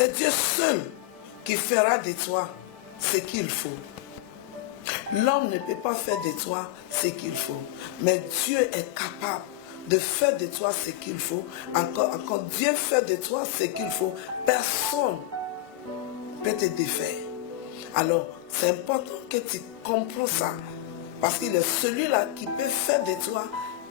C'est Dieu seul qui fera de toi ce qu'il faut. L'homme ne peut pas faire de toi ce qu'il faut. Mais Dieu est capable de faire de toi ce qu'il faut. Quand Dieu fait de toi ce qu'il faut, personne ne peut te défaire. Alors, c'est important que tu comprennes ça. Parce qu'il est celui-là qui peut faire de toi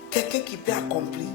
quelqu'un qui peut accomplir.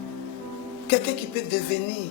Quelqu'un qui peut devenir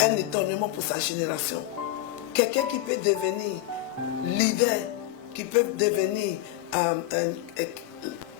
un étonnement pour sa génération. Quelqu'un qui peut devenir leader, qui peut devenir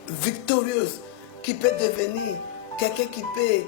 victorieuse, qui peut devenir quelqu'un qui peut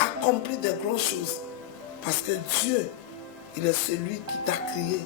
accomplir de grandes choses. Parce que Dieu, il est celui qui t'a créé.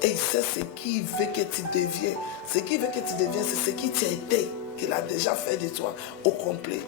Et il sait ce qu'il veut que tu deviennes. Ce qu'il veut que tu deviennes, c'est ce qui t'a été, qu'il a déjà fait de toi au complet.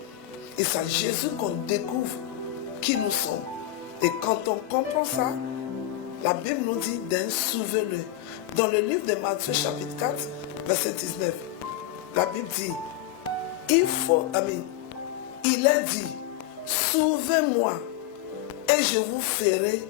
Et c'est à Jésus qu'on découvre qui nous sommes. Et quand on comprend ça, la Bible nous dit d'un souvenez-le. Dans le livre de Matthieu chapitre 4, verset 19, la Bible dit, il a dit, sauvez-moi et je vous ferai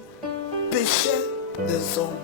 pécher des hommes.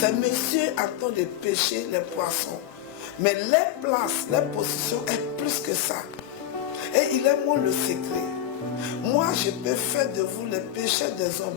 Ces messieurs attendent de pêcher les poissons. Mais les places, les positions est plus que ça. Et il est moi le secret. Moi, je peux faire de vous les pécheurs des hommes.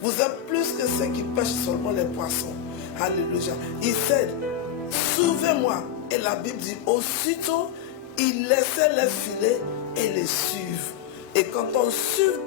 Vous êtes plus que ceux qui pêchent seulement les poissons. Alléluia. Il sait, sauvez-moi. Et la Bible dit, aussitôt, il laissait les filets et les suivre. Et quand on suit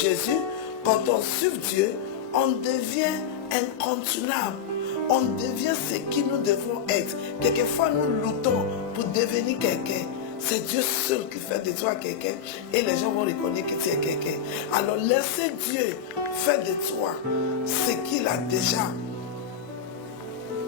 Jésus, quand on suit Dieu, on devient incontournable. On devient ce qui nous devons être. Quelquefois, nous luttons pour devenir quelqu'un. C'est Dieu seul qui fait de toi quelqu'un. Et les gens vont reconnaître que tu es quelqu'un. Alors, laissez Dieu faire de toi ce qu'il a déjà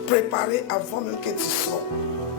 préparé avant même que tu sois.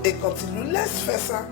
Et quand il nous laisse faire ça,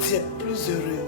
tu es plus heureux.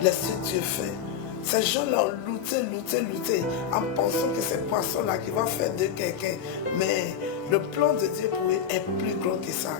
Laissez Dieu faire. Ces gens-là ont lutté en pensant que c'est poisson-là qui va faire de quelqu'un. Mais le plan de Dieu pour eux est plus grand que ça.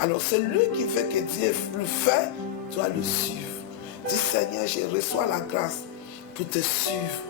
Alors celui qui veut que Dieu le fait, doit le suivre. Dis Seigneur, je reçois la grâce pour te suivre.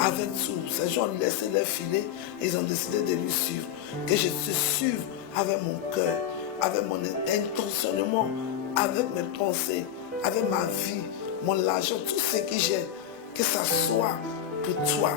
Avec tout, ces gens ont laissé leur filet et ils ont décidé de lui suivre. Que je te suive avec mon cœur, avec mon intentionnement, avec mes pensées, avec ma vie, mon argent, tout ce que j'ai. Que ça soit pour toi,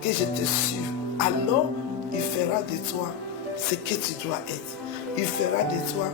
que je te suive. Alors, il fera de toi ce que tu dois être. Il fera de toi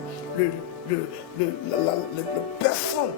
la personne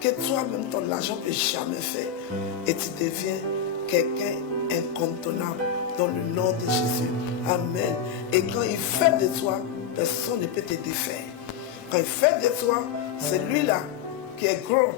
que toi-même ton argent ne peut jamais faire. Et tu deviens quelqu'un incontournable dans le nom de Jésus. Amen. Et quand il fait de toi, personne ne peut te défaire. Quand il fait de toi, c'est lui-là qui est grand,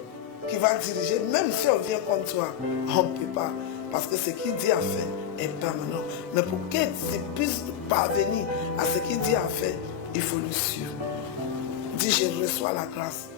qui va diriger, même si on vient contre toi, on ne peut pas. Parce que ce qu'il dit à faire est permanent. Mais pour que tu puisses parvenir à ce qu'il dit à faire, il faut le suivre. Dis, je reçois la grâce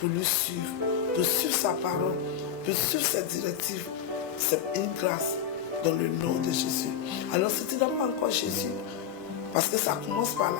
pour le suivre, pour suivre sa parole, pour suivre ses directives. C'est une grâce dans le nom de Jésus. Alors si tu n'as pas encore Jésus, parce que ça commence par là,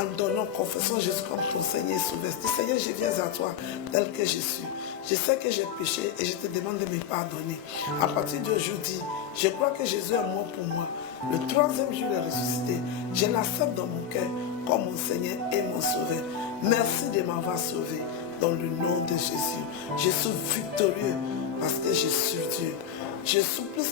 en donnant, confessant Jésus comme ton Seigneur et Sauveur. Dis, Seigneur, je viens à toi tel que je suis. Je sais que j'ai péché et je te demande de me pardonner. À partir d'aujourd'hui, je crois que Jésus est mort pour moi. Le 3e jour, il est ressuscité. Je l'accepte dans mon cœur comme mon Seigneur et mon Sauveur. Merci de m'avoir sauvé dans le nom de Jésus. Je suis victorieux parce que je suis Dieu. Je suis plus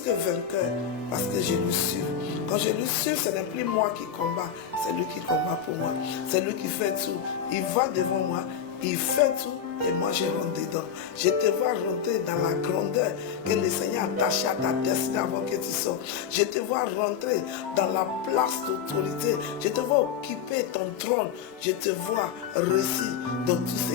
que vainqueur parce que je lui suis. Quand je lui suis, ce n'est plus moi qui combat, c'est lui qui combat pour moi. C'est lui qui fait tout. Il va devant moi, il fait tout et moi je rentre dedans. Je te vois rentrer dans la grandeur que le Seigneur a attachée à ta destinée avant que tu sortes. Je te vois rentrer dans la place d'autorité. Je te vois occuper ton trône. Je te vois réussir dans tout ce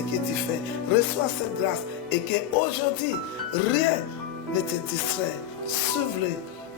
que tu fais. Reçois cette grâce et qu'aujourd'hui, rien ne te distrait. Suive-le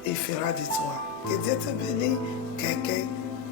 et il fera de toi. Que Dieu te bénisse, quelqu'un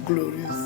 glorieux.